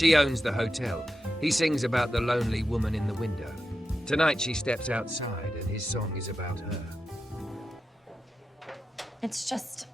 She owns the hotel. He sings about the lonely woman in the window. Tonight she steps outside and his song is about her. It's just...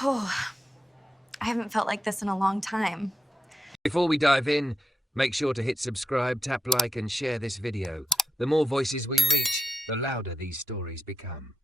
Oh, I haven't felt like this in a long time. Before we dive in, make sure to hit subscribe, tap like and share this video. The more voices we reach, the louder these stories become.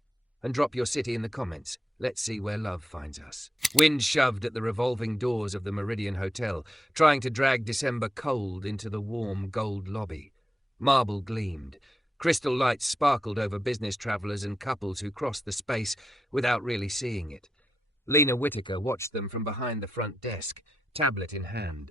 And drop your city in the comments. Let's see where love finds us. Wind shoved at the revolving doors of the Meridian Hotel, trying to drag December cold into the warm gold lobby. Marble gleamed. Crystal lights sparkled over business travelers and couples who crossed the space without really seeing it. Lena Whitaker watched them from behind the front desk, tablet in hand.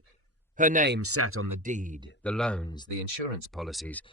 Her name sat on the deed, the loans, the insurance policies.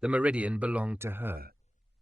The Meridian belonged to her.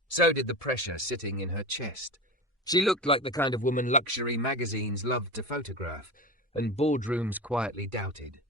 So did the pressure sitting in her chest. She looked like the kind of woman luxury magazines loved to photograph, and boardrooms quietly doubted.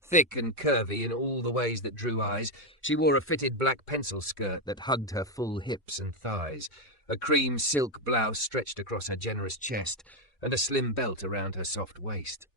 Thick and curvy in all the ways that drew eyes, she wore a fitted black pencil skirt that hugged her full hips and thighs, a cream silk blouse stretched across her generous chest, and a slim belt around her soft waist.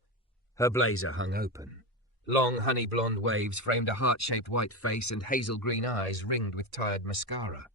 Her blazer hung open. Long honey blonde waves framed a heart-shaped white face and hazel green eyes ringed with tired mascara.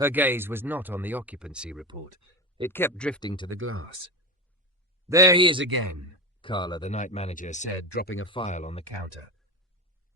Her gaze was not on the occupancy report. It kept drifting to the glass. "There he is again," Carla, the night manager, said, dropping a file on the counter.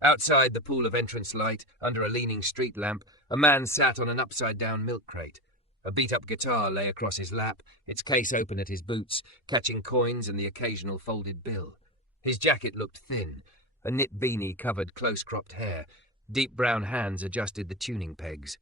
Outside the pool of entrance light, under a leaning street lamp, a man sat on an upside-down milk crate. A beat-up guitar lay across his lap, its case open at his boots, catching coins and the occasional folded bill. His jacket looked thin. A knit beanie covered close-cropped hair. Deep brown hands adjusted the tuning pegs.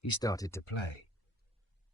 He started to play.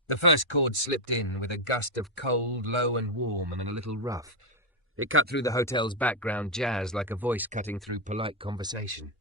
The first chord slipped in with a gust of cold, low and warm, and a little rough. It cut through the hotel's background jazz like a voice cutting through polite conversation.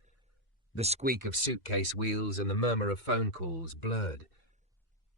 The squeak of suitcase wheels and the murmur of phone calls blurred.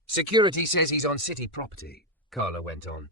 "Security says he's on city property," Carla went on.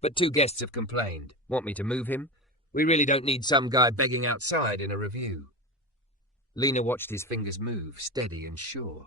"But 2 guests have complained. Want me to move him? We really don't need some guy begging outside in a review." Lena watched his fingers move, steady and sure.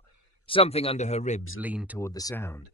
Something under her ribs leaned toward the sound.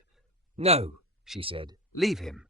"No," she said. "Leave him."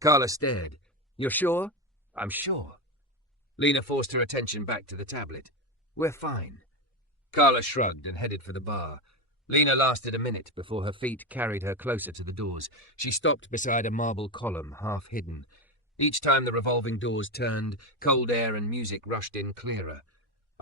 Carla stared. "You're sure?" "I'm sure." Lena forced her attention back to the tablet. "We're fine." Carla shrugged and headed for the bar. Lena lasted a minute before her feet carried her closer to the doors. She stopped beside a marble column, half hidden. Each time the revolving doors turned, cold air and music rushed in clearer.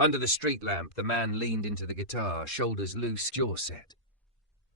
Under the street lamp, the man leaned into the guitar, shoulders loose, jaw set.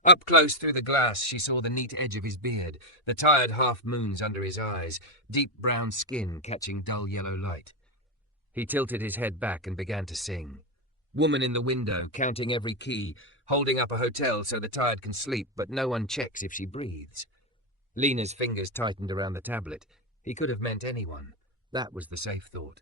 Up close through the glass, she saw the neat edge of his beard, the tired half-moons under his eyes, deep brown skin catching dull yellow light. He tilted his head back and began to sing. Woman in the window, counting every key, holding up a hotel so the tired can sleep, but no one checks if she breathes. Lena's fingers tightened around the tablet. He could have meant anyone. That was the safe thought.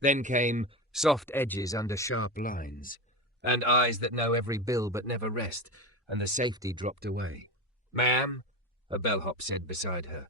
Then came soft edges under sharp lines, and eyes that know every bill but never rest, and the safety dropped away. "Ma'am," a bellhop said beside her.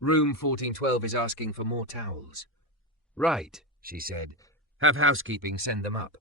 "Room 1412 is asking for more towels." "Right," she said. "Have housekeeping send them up."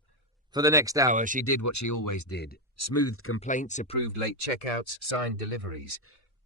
For the next hour she did what she always did. Smoothed complaints, approved late checkouts, signed deliveries.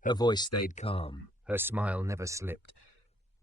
Her voice stayed calm. Her smile never slipped.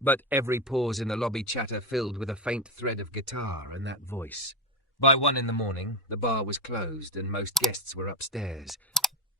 But every pause in the lobby chatter filled with a faint thread of guitar and that voice. By 1 in the morning, the bar was closed and most guests were upstairs.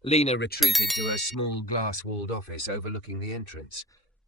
Lena retreated to her small glass-walled office overlooking the entrance.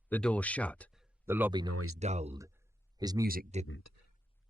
The door shut. The lobby noise dulled. His music didn't.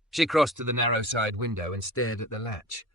She crossed to the narrow side window and stared at the latch.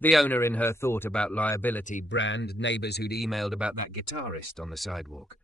The owner in her thought about liability, Brand, neighbours who'd emailed about that guitarist on the sidewalk.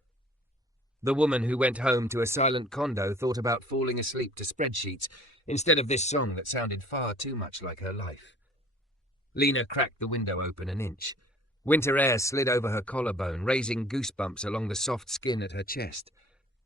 The woman who went home to a silent condo thought about falling asleep to spreadsheets instead of this song that sounded far too much like her life. Lena cracked the window open an inch. Winter air slid over her collarbone, raising goosebumps along the soft skin at her chest.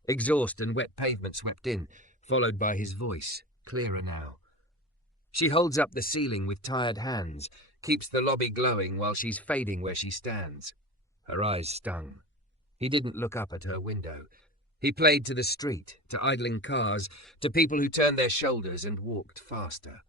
Exhaust and wet pavement swept in, followed by his voice, clearer now. She holds up the ceiling with tired hands, keeps the lobby glowing while she's fading where she stands. Her eyes stung. He didn't look up at her window. He played to the street, to idling cars, to people who turned their shoulders and walked faster.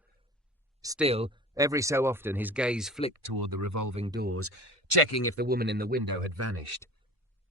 Still, every so often his gaze flicked toward the revolving doors, checking if the woman in the window had vanished.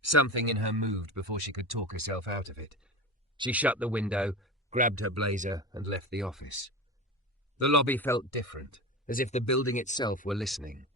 Something in her moved before she could talk herself out of it. She shut the window, grabbed her blazer, and left the office. The lobby felt different, as if the building itself were listening.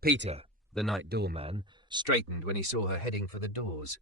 Peter, the night doorman, straightened when he saw her heading for the doors.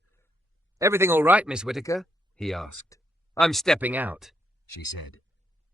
"Everything all right, Miss Whitaker?" he asked. "I'm stepping out," she said.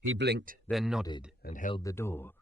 He blinked, then nodded, and held the door.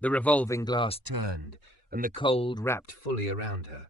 The revolving glass turned, and the cold wrapped fully around her.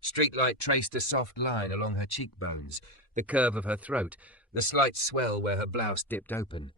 Streetlight traced a soft line along her cheekbones, the curve of her throat, the slight swell where her blouse dipped open.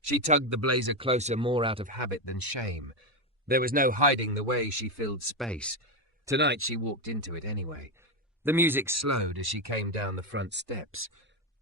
She tugged the blazer closer more out of habit than shame. There was no hiding the way she filled space. Tonight she walked into it anyway. The music slowed as she came down the front steps.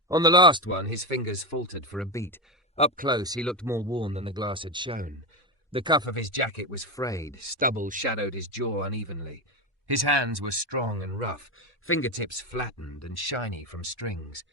On the last one, his fingers faltered for a beat. Up close, he looked more worn than the glass had shown. The cuff of his jacket was frayed, stubble shadowed his jaw unevenly. His hands were strong and rough, fingertips flattened and shiny from strings.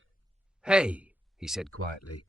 "Hey," he said quietly.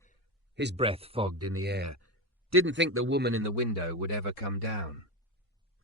His breath fogged in the air. Didn't think the woman in the window would ever come down.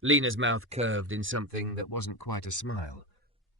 Lena's mouth curved in something that wasn't quite a smile.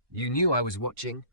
"You knew I was watching?"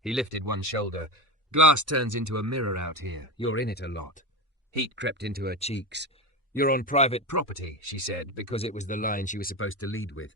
He lifted one shoulder. "Glass turns into a mirror out here. You're in it a lot." Heat crept into her cheeks. "You're on private property," she said, because it was the line she was supposed to lead with.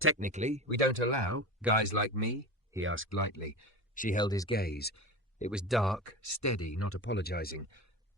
"Technically, we don't allow guys like me?" he asked lightly. She held his gaze. It was dark, steady, not apologizing.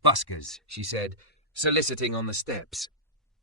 "Buskers," she said, soliciting on the steps.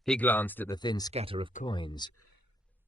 He glanced at the thin scatter of coins.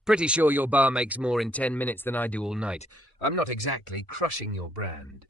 "Pretty sure your bar makes more in 10 minutes than I do all night. I'm not exactly crushing your brand."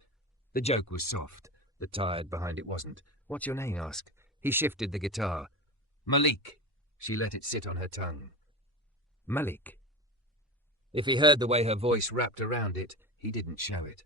The joke was soft. The tired behind it wasn't. "What's your name?" asked. He shifted the guitar. "Malik." She let it sit on her tongue. "Malik." If he heard the way her voice wrapped around it, he didn't show it.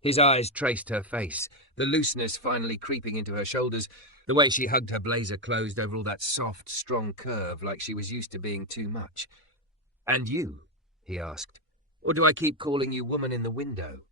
His eyes traced her face, the looseness finally creeping into her shoulders, the way she hugged her blazer closed over all that soft, strong curve like she was used to being too much. "And you?" he asked. "Or do I keep calling you woman in the window?"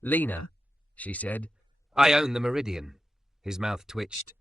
"Lena," she said. "I own the Meridian." His mouth twitched.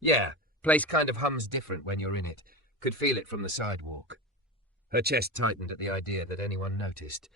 "Yeah, place kind of hums different when you're in it. Could feel it from the sidewalk." Her chest tightened at the idea that anyone noticed.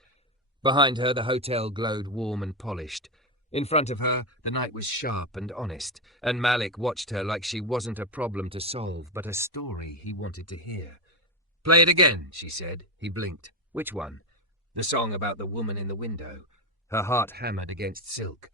Behind her, the hotel glowed warm and polished. In front of her, the night was sharp and honest, and Malik watched her like she wasn't a problem to solve, but a story he wanted to hear. "Play it again," she said. He blinked. "Which one?" "The song about the woman in the window." Her heart hammered against silk.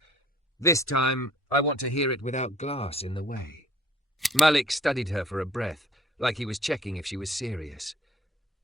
"This time, I want to hear it without glass in the way." Malik studied her for a breath, like he was checking if she was serious.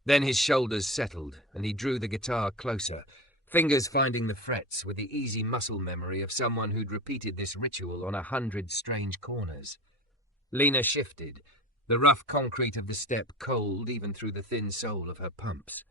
Then his shoulders settled, and he drew the guitar closer, fingers finding the frets with the easy muscle memory of someone who'd repeated this ritual on 100 strange corners. Lena shifted, the rough concrete of the step cold even through the thin sole of her pumps.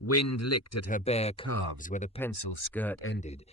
Wind licked at her bare calves where the pencil skirt ended,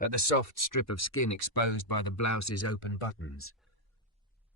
at the soft strip of skin exposed by the blouse's open buttons.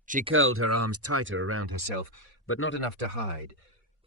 She curled her arms tighter around herself, but not enough to hide.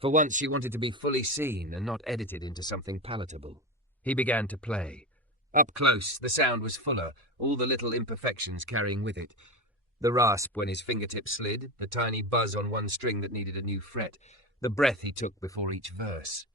For once she wanted to be fully seen and not edited into something palatable. He began to play. Up close, the sound was fuller, all the little imperfections carrying with it. The rasp when his fingertips slid, the tiny buzz on one string that needed a new fret, the breath he took before each verse.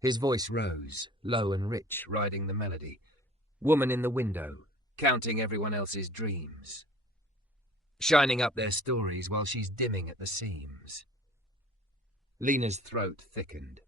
His voice rose, low and rich, riding the melody. Woman in the window, counting everyone else's dreams. Shining up their stories while she's dimming at the seams. Lena's throat thickened.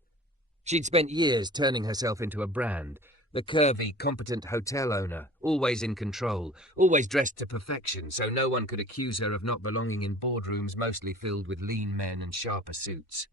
She'd spent years turning herself into a brand, the curvy, competent hotel owner, always in control, always dressed to perfection so no one could accuse her of not belonging in boardrooms mostly filled with lean men and sharper suits.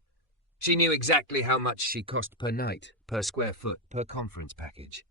She knew exactly how much she cost per night, per square foot, per conference package.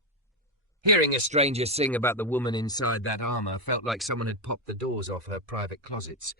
Hearing a stranger sing about the woman inside that armor felt like someone had popped the doors off her private closets.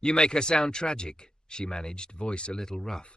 "You make her sound tragic," she managed, voice a little rough.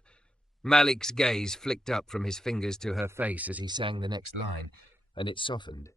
Malik's gaze flicked up from his fingers to her face as he sang the next line, and it softened.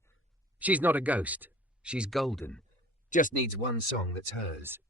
"She's not a ghost. She's golden. Just needs one song that's hers."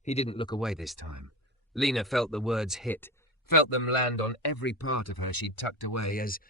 He didn't look away this time. Lena felt the words hit, felt them land on every part of her she'd tucked away as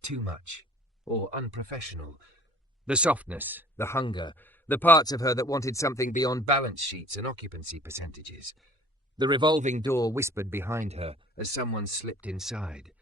too much or unprofessional. The softness, the hunger, the parts of her that wanted something beyond balance sheets and occupancy percentages. The revolving door whispered behind her as someone slipped inside.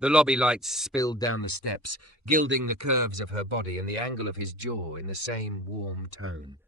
The lobby lights spilled down the steps, gilding the curves of her body and the angle of his jaw in the same warm tone.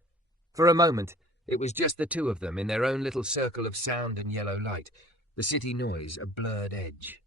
For a moment, It was just the two of them in their own little circle of sound and yellow light, the city noise a blurred edge.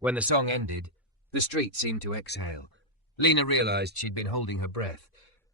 When the song ended, the street seemed to exhale. Lena realized she'd been holding her breath.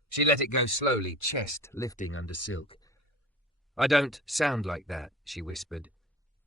She let it go slowly, chest lifting under silk. "I don't sound like that," she whispered.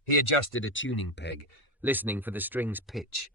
He adjusted a tuning peg, listening for the string's pitch.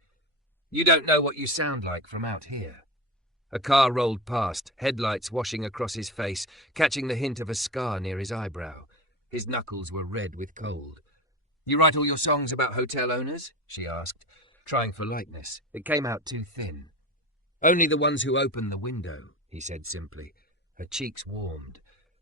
"You don't know what you sound like from out here." A car rolled past, headlights washing across his face, catching the hint of a scar near his eyebrow. His knuckles were red with cold. "You write all your songs about hotel owners?" she asked, trying for lightness. It came out too thin. "Only the ones who open the window," he said simply. Her cheeks warmed.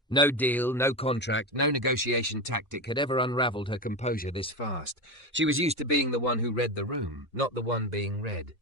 No deal, no contract, no negotiation tactic had ever unravelled her composure this fast. She was used to being the one who read the room, not the one being read.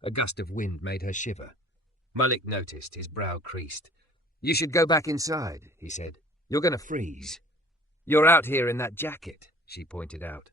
A gust of wind made her shiver. Malik noticed, his brow creased. "You should go back inside," he said. "You're going to freeze." "You're out here in that jacket," she pointed out.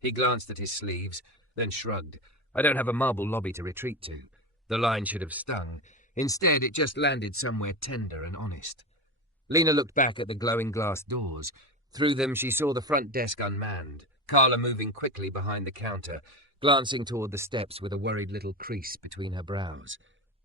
He glanced at his sleeves, then shrugged. "I don't have a marble lobby to retreat to." The line should have stung. Instead, it just landed somewhere tender and honest. Lena looked back at the glowing glass doors. Through them she saw the front desk unmanned, Carla moving quickly behind the counter, glancing toward the steps with a worried little crease between her brows.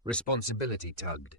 Responsibility tugged.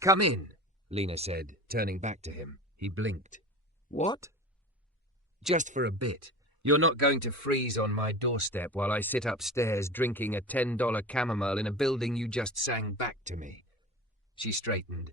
"Come in," Lena said, turning back to him. He blinked. "What?" "Just for a bit. You're not going to freeze on my doorstep while I sit upstairs drinking a $10 chamomile in a building you just sang back to me." She straightened.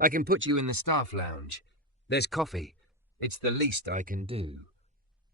"I can put you in the staff lounge. There's coffee. It's the least I can do."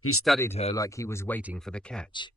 He studied her like he was waiting for the catch.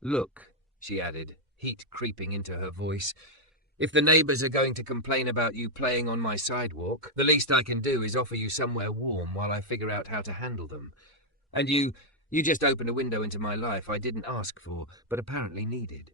"Look," she added, heat creeping into her voice, "if the neighbours are going to complain about you playing on my sidewalk, the least I can do is offer you somewhere warm while I figure out how to handle them. And you just opened a window into my life I didn't ask for, but apparently needed."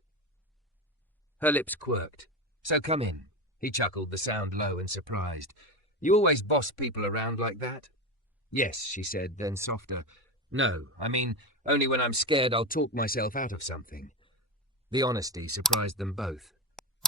Her lips quirked. "So come in." He chuckled, the sound low and surprised. "You always boss people around like that?" "Yes," she said, then softer. "No, I mean, only when I'm scared I'll talk myself out of something." The honesty surprised them both.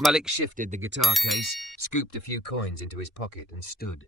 Malik shifted the guitar case, scooped a few coins into his pocket, and stood.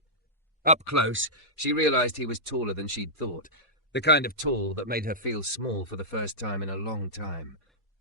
Up close, she realized he was taller than she'd thought, the kind of tall that made her feel small for the first time in a long time.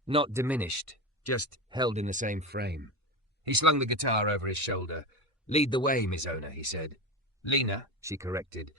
Not diminished, just held in the same frame. He slung the guitar over his shoulder. "Lead the way, Miss Owner," he said. "Lena," she corrected.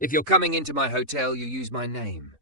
"If you're coming into my hotel, you use my name."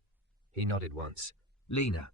He nodded once. "Lena."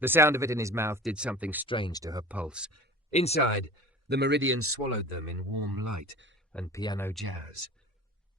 The sound of it in his mouth did something strange to her pulse. Inside, the meridians swallowed them in warm light and piano jazz.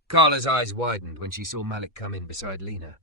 Carla's eyes widened when she saw Malik come in beside Lena.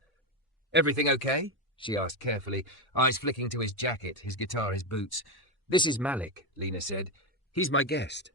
"Everything okay?" she asked carefully, eyes flicking to his jacket, his guitar, his boots. "This is Malik," Lena said. "He's my guest."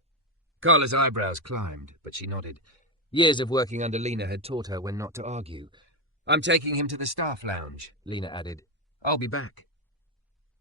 Carla's eyebrows climbed, but she nodded. Years of working under Lena had taught her when not to argue. "I'm taking him to the staff lounge," Lena added. "I'll be back."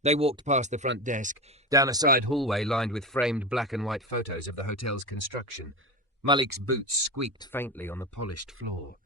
They walked past the front desk, down a side hallway lined with framed black and white photos of the hotel's construction. Malik's boots squeaked faintly on the polished floor.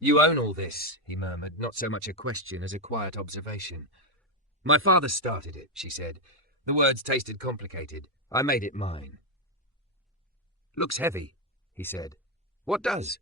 "You own all this," he murmured, not so much a question as a quiet observation. "My father started it," she said. The words tasted complicated. "I made it mine." "Looks heavy," he said. "What does?"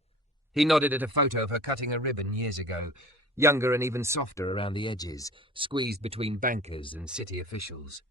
He nodded at a photo of her cutting a ribbon years ago, younger and even softer around the edges, squeezed between bankers and city officials.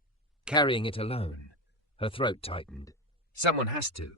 Carrying it alone. Her throat tightened. "Someone has to."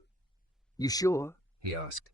"You sure?" he asked.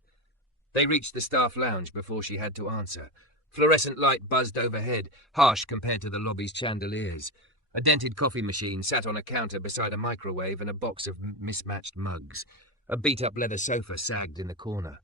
They reached the staff lounge before she had to answer. Fluorescent light buzzed overhead, harsh compared to the lobby's chandeliers. A dented coffee machine sat on a counter beside a microwave and a box of mismatched mugs. A beat-up leather sofa sagged in the corner.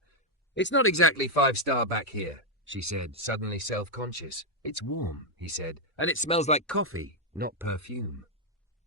"It's not exactly 5-star back here," she said, suddenly self-conscious. "It's warm," he said, "and it smells like coffee, not perfume."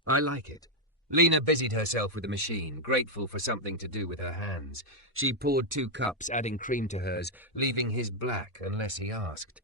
"I like it." Lena busied herself with the machine, grateful for something to do with her hands. She poured 2 cups, adding cream to hers, leaving his black unless he asked.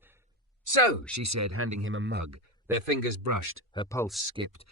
"So," she said, handing him a mug. Their fingers brushed, her pulse skipped.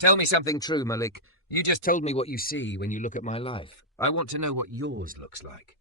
"Tell me something true, Malik. You just told me what you see when you look at my life. I want to know what yours looks like."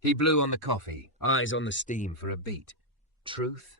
He blew on the coffee, eyes on the steam for a beat. "Truth?"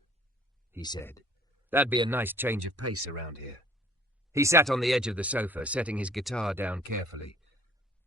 he said. "That'd be a nice change of pace around here." He sat on the edge of the sofa, setting his guitar down carefully.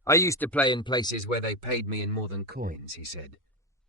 I used to play in places where they paid me in more than coins, he said.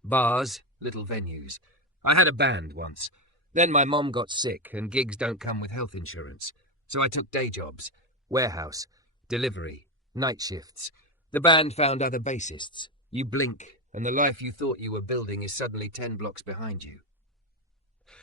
Bars, little venues. I had a band once. Then my mom got sick, and gigs don't come with health insurance. So I took day jobs. Warehouse, delivery, night shifts. The band found other bassists. You blink, and the life you thought you were building is suddenly 10 blocks behind you.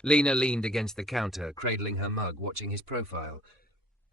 Lena leaned against the counter, cradling her mug, watching his profile.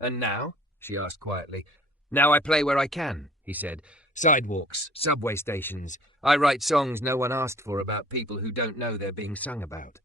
And now? She asked quietly. Now I play where I can, he said. Sidewalks, subway stations. I write songs no one asked for about people who don't know they're being sung about.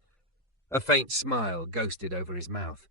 A faint smile ghosted over his mouth.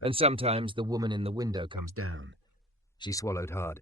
And sometimes the woman in the window comes down. She swallowed hard.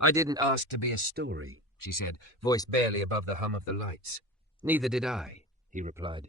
I didn't ask to be a story, she said, voice barely above the hum of the lights. Neither did I, he replied.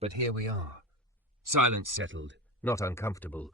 But here we are. Silence settled, not uncomfortable.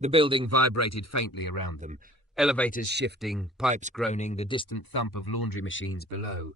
The building vibrated faintly around them. Elevators shifting, pipes groaning, the distant thump of laundry machines below.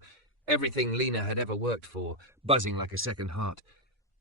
Everything Lena had ever worked for, buzzing like a second heart.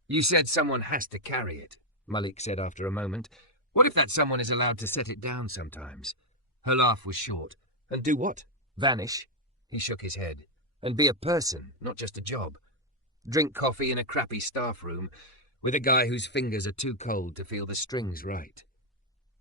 You said someone has to carry it, Malik said after a moment. What if that someone is allowed to set it down sometimes? Her laugh was short. And do what? Vanish? He shook his head. And be a person, not just a job. Drink coffee in a crappy staff room with a guy whose fingers are too cold to feel the strings right.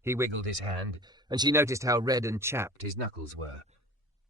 He wiggled his hand, and she noticed how red and chapped his knuckles were.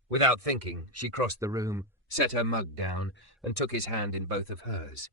Without thinking, she crossed the room, set her mug down, and took his hand in both of hers.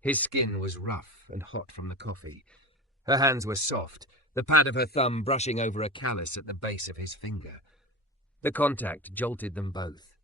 His skin was rough and hot from the coffee. Her hands were soft, the pad of her thumb brushing over a callus at the base of his finger. The contact jolted them both.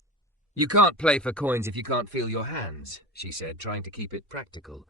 You can't play for coins if you can't feel your hands, she said, trying to keep it practical.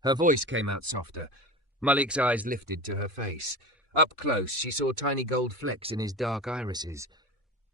Her voice came out softer. Malik's eyes lifted to her face. Up close, she saw tiny gold flecks in his dark irises.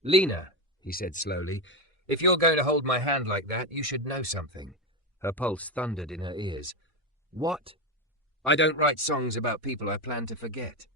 Lena, he said slowly, if you're going to hold my hand like that, you should know something. Her pulse thundered in her ears. What? I don't write songs about people I plan to forget.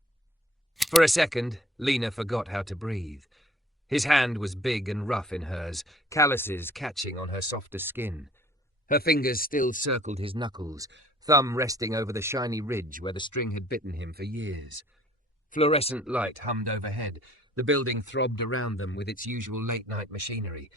For a second, Lena forgot how to breathe. His hand was big and rough in hers, calluses catching on her softer skin. Her fingers still circled his knuckles, thumb resting over the shiny ridge where the string had bitten him for years. Fluorescent light hummed overhead. The building throbbed around them with its usual late-night machinery.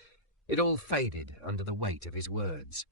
It all faded under the weight of his words.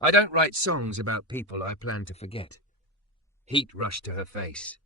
I don't write songs about people I plan to forget. Heat rushed to her face.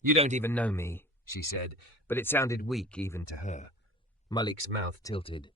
You don't even know me, she said, but it sounded weak even to her. Malik's mouth tilted.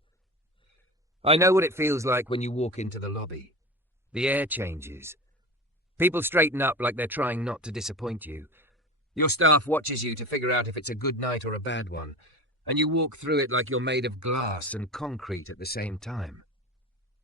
I know what it feels like when you walk into the lobby. The air changes. People straighten up like they're trying not to disappoint you. Your staff watches you to figure out if it's a good night or a bad one, and you walk through it like you're made of glass and concrete at the same time.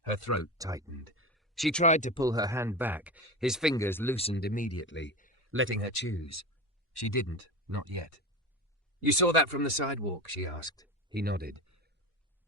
Her throat tightened. She tried to pull her hand back. His fingers loosened immediately, letting her choose. She didn't, not yet. You saw that from the sidewalk, she asked. He nodded.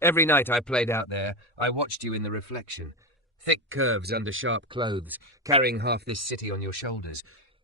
Every night I played out there, I watched you in the reflection. Thick curves under sharp clothes, carrying half this city on your shoulders.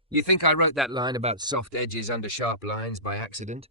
You think I wrote that line about soft edges under sharp lines by accident?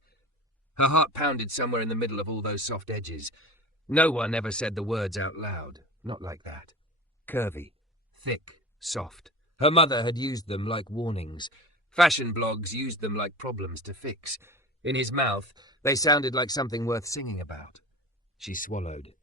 Her heart pounded somewhere in the middle of all those soft edges. No one ever said the words out loud, not like that. Curvy, thick, soft. Her mother had used them like warnings. Fashion blogs used them like problems to fix. In his mouth, they sounded like something worth singing about. She swallowed.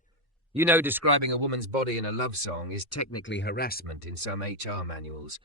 You know, describing a woman's body in a love song is technically harassment in some HR manuals.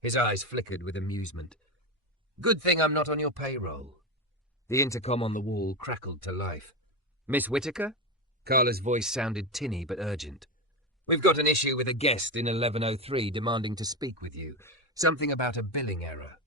His eyes flickered with amusement. Good thing I'm not on your payroll. The intercom on the wall crackled to life. Miss Whitaker? Carla's voice sounded tinny but urgent. We've got an issue with a guest in 1103 demanding to speak with you. Something about a billing error.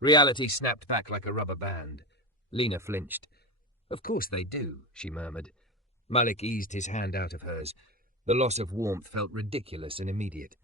Reality snapped back like a rubber band. Lena flinched. Of course they do, she murmured. Malik eased his hand out of hers. The loss of warmth felt ridiculous and immediate.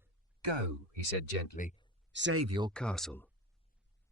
Go, he said gently. Save your castle.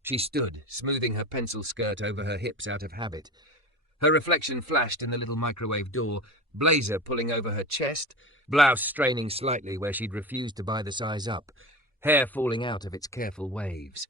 She stood, smoothing her pencil skirt over her hips out of habit. Her reflection flashed in the little microwave door, blazer pulling over her chest, blouse straining slightly where she'd refused to buy the size up, hair falling out of its careful waves.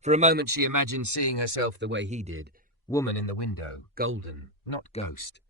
For a moment she imagined seeing herself the way he did, woman in the window, golden, not ghost.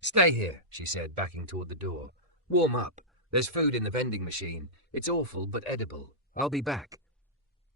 Stay here, she said, backing toward the door. Warm up. There's food in the vending machine. It's awful, but edible. I'll be back.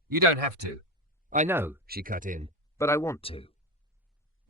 You don't have to. I know, she cut in, but I want to.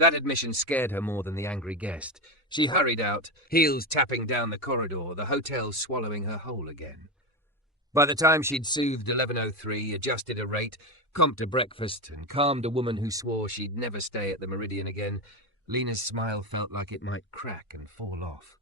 That admission scared her more than the angry guest. She hurried out, heels tapping down the corridor, the hotel swallowing her whole again. By the time she'd soothed 1103, adjusted a rate, comped a breakfast, and calmed a woman who swore she'd never stay at the Meridian again, Lena's smile felt like it might crack and fall off.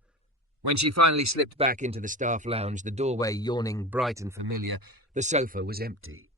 When she finally slipped back into the staff lounge, the doorway yawning bright and familiar, the sofa was empty.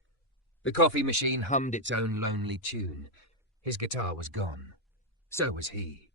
The coffee machine hummed its own lonely tune. His guitar was gone. So was he.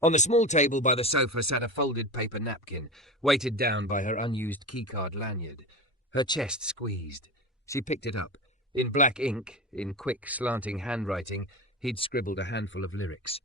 On the small table by the sofa sat a folded paper napkin, weighted down by her unused keycard lanyard. Her chest squeezed. She picked it up. In black ink, in quick, slanting handwriting, he'd scribbled a handful of lyrics.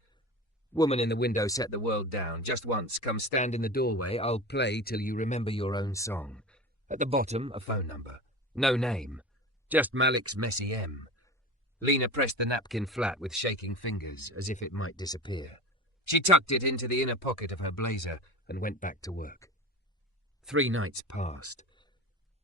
Woman in the window set the world down. Just once, come stand in the doorway. I'll play till you remember your own song. At the bottom, a phone number. No name. Just Malik's messy M. Lena pressed the napkin flat with shaking fingers, as if it might disappear. She tucked it into the inner pocket of her blazer and went back to work. 3 nights passed.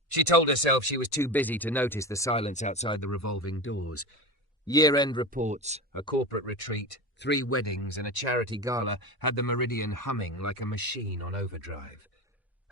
She told herself she was too busy to notice the silence outside the revolving doors. Year-end reports, a corporate retreat, 3 weddings and a charity gala had the Meridian humming like a machine on overdrive.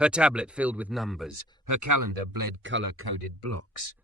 Her tablet filled with numbers, her calendar bled colour-coded blocks.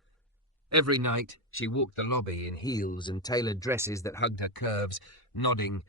Every night she walked the lobby in heels and tailored dresses that hugged her curves, nodding,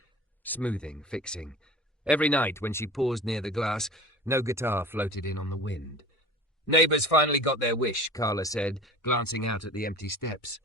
smoothing, fixing. Every night when she paused near the glass, no guitar floated in on the wind. Neighbours finally got their wish, Carla said, glancing out at the empty steps.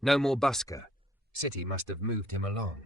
No more busker. City must have moved him along.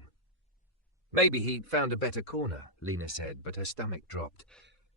Maybe he'd found a better corner, Lena said, but her stomach dropped.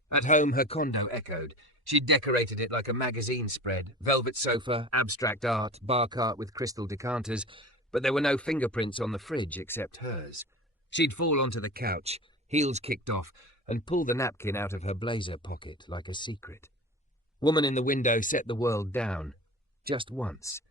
At home, her condo echoed. She'd decorated it like a magazine spread, velvet sofa, abstract art, bar cart with crystal decanters, but there were no fingerprints on the fridge except hers. She'd fall onto the couch, heels kicked off, and pull the napkin out of her blazer pocket like a secret. Woman in the window set the world down, just once.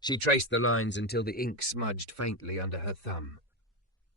She traced the lines until the ink smudged faintly under her thumb.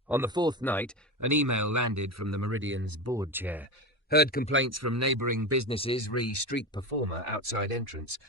On the 4th night, an email landed from the Meridian's board chair. Heard complaints from neighbouring businesses re street performer outside entrance.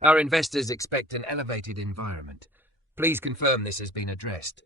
Our investors expect an elevated environment. Please confirm this has been addressed.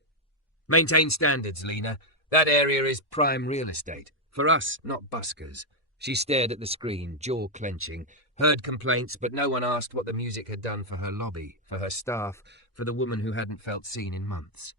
Maintain standards, Lena. That area is prime real estate. For us, not buskers. She stared at the screen, jaw clenching. Heard complaints, but no one asked what the music had done for her lobby, for her staff, for the woman who hadn't felt seen in months.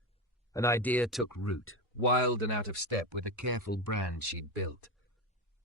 An idea took root, wild and out of step with the careful brand she'd built.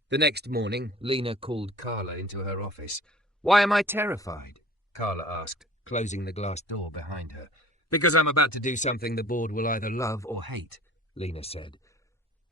The next morning, Lena called Carla into her office. "Why am I terrified?" Carla asked, closing the glass door behind her. "Because I'm about to do something the board will either love or hate," Lena said.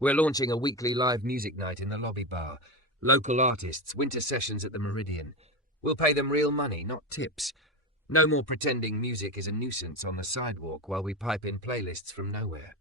"We're launching a weekly live music night in the lobby bar. Local artists, winter sessions at the Meridian. We'll pay them real money, not tips. No more pretending music is a nuisance on the sidewalk while we pipe in playlists from nowhere."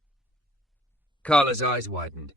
Carla's eyes widened.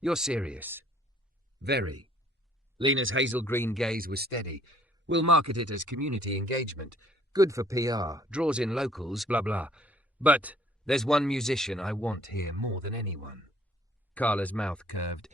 "You're serious?" "Very." Lena's hazel green gaze was steady. "We'll market it as community engagement. Good for PR, draws in locals, blah blah. But there's one musician I want here more than anyone." Carla's mouth curved.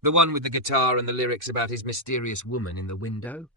"The one with the guitar and the lyrics about his mysterious woman in the window?"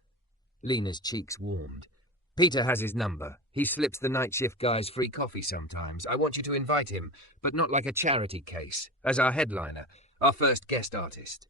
Lena's cheeks warmed. "Peter has his number. He slips the night shift guys free coffee sometimes. I want you to invite him, but not like a charity case, as our headliner, our first guest artist."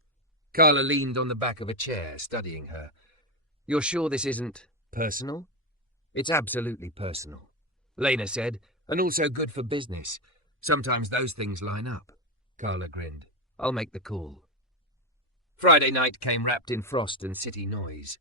Carla leaned on the back of a chair, studying her. "You're sure this isn't personal?" "It's absolutely personal," Lena said, "and also good for business. Sometimes those things line up." Carla grinned. "I'll make the call." Friday night came wrapped in frost and city noise.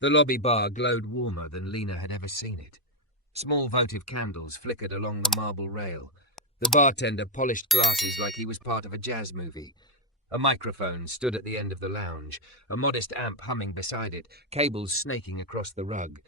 The lobby bar glowed warmer than Lena had ever seen it. Small votive candles flickered along the marble rail. The bartender polished glasses like he was part of a jazz movie. A microphone stood at the end of the lounge, a modest amp humming beside it, cables snaking across the rug.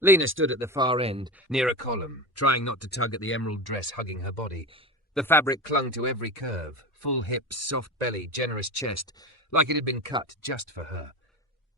Lena stood at the far end, near a column, trying not to tug at the emerald dress hugging her body. The fabric clung to every curve, full hips, soft belly, generous chest, like it had been cut just for her.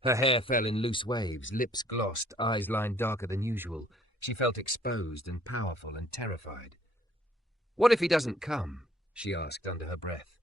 Her hair fell in loose waves, lips glossed, eyes lined darker than usual. She felt exposed and powerful and terrified. "What if he doesn't come?" she asked under her breath.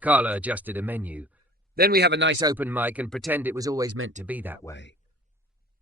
Carla adjusted a menu. "Then we have a nice open mic and pretend it was always meant to be that way."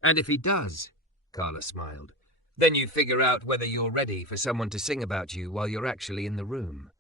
"And if he does," Carla smiled, "then you figure out whether you're ready for someone to sing about you while you're actually in the room."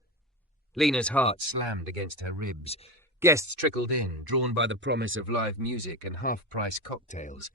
Lena's heart slammed against her ribs. Guests trickled in, drawn by the promise of live music and half-price cocktails.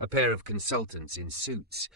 A pair of consultants in suits,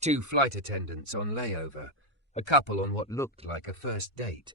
2 flight attendants on layover, a couple on what looked like a first date.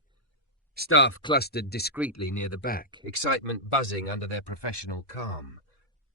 Staff clustered discreetly near the back, excitement buzzing under their professional calm.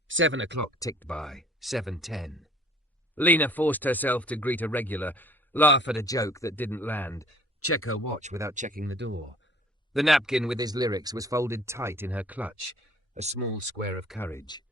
7 o'clock ticked by, 7:10. Lena forced herself to greet a regular, laugh at a joke that didn't land, check her watch without checking the door. The napkin with his lyrics was folded tight in her clutch, a small square of courage.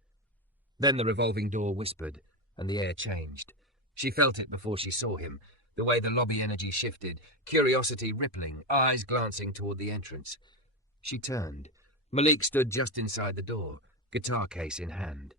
Then the revolving door whispered, and the air changed. She felt it before she saw him, the way the lobby energy shifted, curiosity rippling, eyes glancing toward the entrance. She turned. Malik stood just inside the door, guitar case in hand.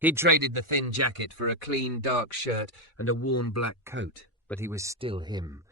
He'd traded the thin jacket for a clean, dark shirt and a worn black coat, but he was still him.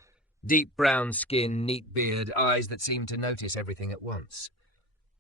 Deep brown skin, neat beard, eyes that seemed to notice everything at once.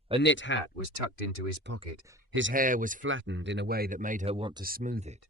A knit hat was tucked into his pocket. His hair was flattened in a way that made her want to smooth it.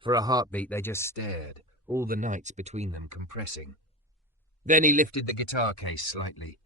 For a heartbeat they just stared, all the nights between them compressing. Then he lifted the guitar case slightly.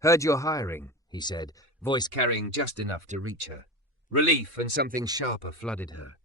"Heard you're hiring," he said, voice carrying just enough to reach her. Relief and something sharper flooded her.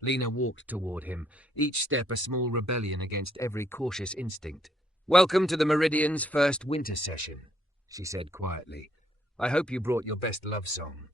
Lena walked toward him, each step a small rebellion against every cautious instinct. "Welcome to the Meridian's first winter session," she said quietly. "I hope you brought your best love song."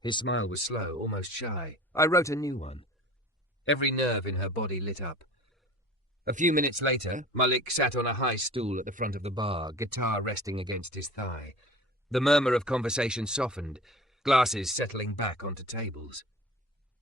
His smile was slow, almost shy. "I wrote a new one." Every nerve in her body lit up. A few minutes later, Malik sat on a high stool at the front of the bar, guitar resting against his thigh. The murmur of conversation softened, glasses settling back onto tables.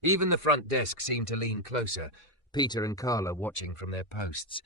Even the front desk seemed to lean closer, Peter and Carla watching from their posts.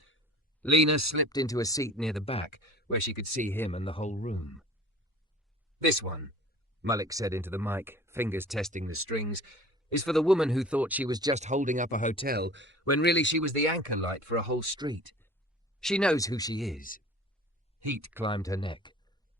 Lena slipped into a seat near the back, where she could see him and the whole room. "This one," Malik said into the mic, fingers testing the strings, "is for the woman who thought she was just holding up a hotel, when really she was the anchor light for a whole street. She knows who she is." Heat climbed her neck.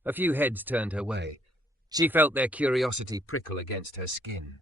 A few heads turned her way. She felt their curiosity prickle against her skin.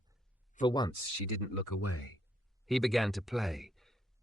For once, she didn't look away. He began to play.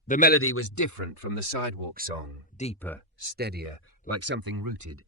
The melody was different from the sidewalk song, deeper, steadier, like something rooted.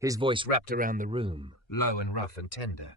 His voice wrapped around the room, low and rough and tender.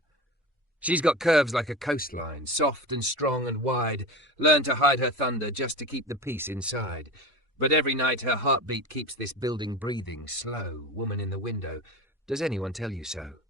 "She's got curves like a coastline, soft and strong and wide, learned to hide her thunder just to keep the peace inside. But every night her heartbeat keeps this building breathing, slow, woman in the window. Does anyone tell you so?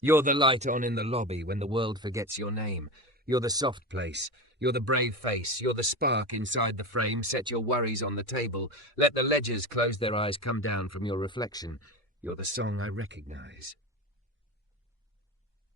You're the light on in the lobby when the world forgets your name. You're the soft place. You're the brave face. You're the spark inside the frame. Set your worries on the table. Let the ledgers close their eyes, come down from your reflection. You're the song I recognize."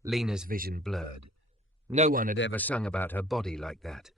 Lena's vision blurred. No one had ever sung about her body like that.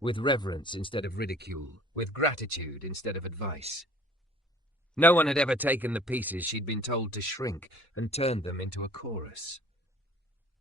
With reverence instead of ridicule. With gratitude instead of advice. No one had ever taken the pieces she'd been told to shrink and turned them into a chorus.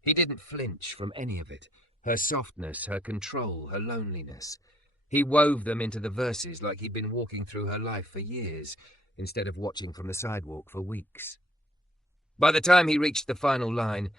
He didn't flinch from any of it. Her softness, her control, her loneliness. He wove them into the verses like he'd been walking through her life for years, instead of watching from the sidewalk for weeks. By the time he reached the final line,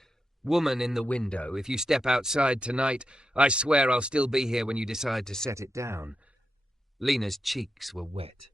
"Woman in the window, if you step outside tonight, I swear I'll still be here when you decide to set it down," Lena's cheeks were wet.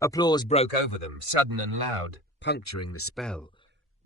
Applause broke over them, sudden and loud, puncturing the spell.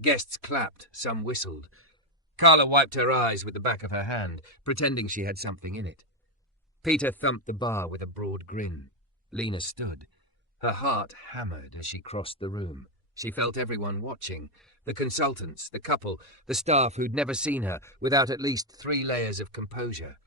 Guests clapped, some whistled. Carla wiped her eyes with the back of her hand, pretending she had something in it. Peter thumped the bar with a broad grin. Lena stood. Her heart hammered as she crossed the room. She felt everyone watching. The consultants, the couple, the staff who'd never seen her without at least 3 layers of composure.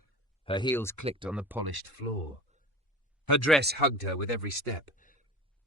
Her heels clicked on the polished floor. Her dress hugged her with every step.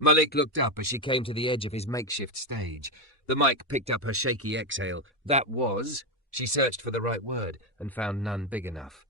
Malik looked up as she came to the edge of his makeshift stage. The mic picked up her shaky exhale. That was... She searched for the right word and found none big enough.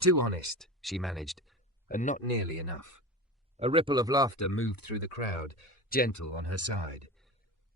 "Too honest," she managed, and not nearly enough. A ripple of laughter moved through the crowd, gentle on her side.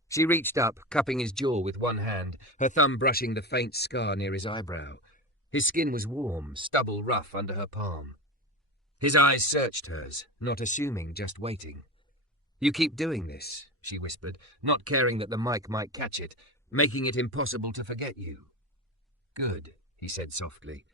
She reached up, cupping his jaw with one hand, her thumb brushing the faint scar near his eyebrow. His skin was warm, stubble rough under her palm. His eyes searched hers, not assuming, just waiting. "You keep doing this," she whispered, not caring that the mic might catch it, "making it impossible to forget you." "Good," he said softly.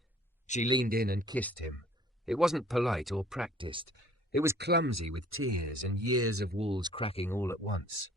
She leaned in and kissed him. It wasn't polite or practiced. It was clumsy with tears and years of walls cracking all at once.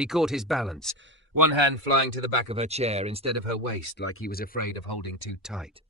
He caught his balance, one hand flying to the back of her chair instead of her waist like he was afraid of holding too tight.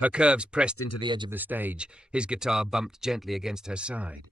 Her curves pressed into the edge of the stage, his guitar bumped gently against her side.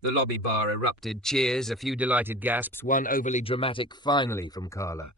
The lobby bar erupted, cheers, a few delighted gasps, one overly dramatic "finally" from Carla.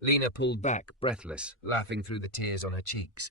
Lena pulled back, breathless, laughing through the tears on her cheeks.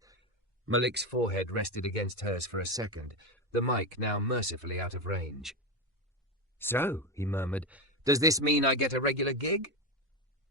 Malik's forehead rested against hers for a second, the mic now mercifully out of range. "So," he murmured, "does this mean I get a regular gig?"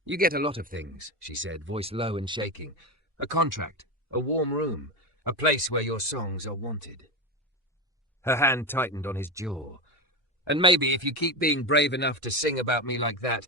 "You get a lot of things," she said, voice low and shaking. "A contract, a warm room, a place where your songs are wanted." Her hand tightened on his jaw. "And maybe if you keep being brave enough to sing about me like that,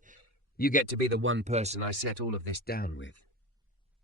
you get to be the one person I set all of this down with."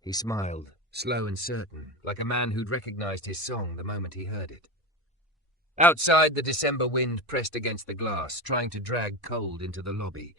He smiled, slow and certain, like a man who'd recognized his song the moment he heard it. Outside, the December wind pressed against the glass, trying to drag cold into the lobby.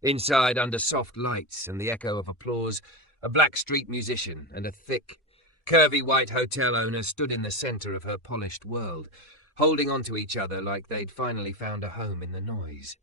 Inside, under soft lights and the echo of applause, a black street musician and a thick, curvy white hotel owner stood in the center of her polished world, holding on to each other like they'd finally found a home in the noise.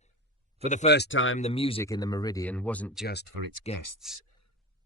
For the first time, the music in the Meridian wasn't just for its guests.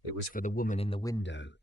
It was for the woman in the window,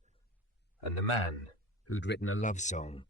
and the man who'd written a love song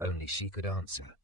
only she could answer.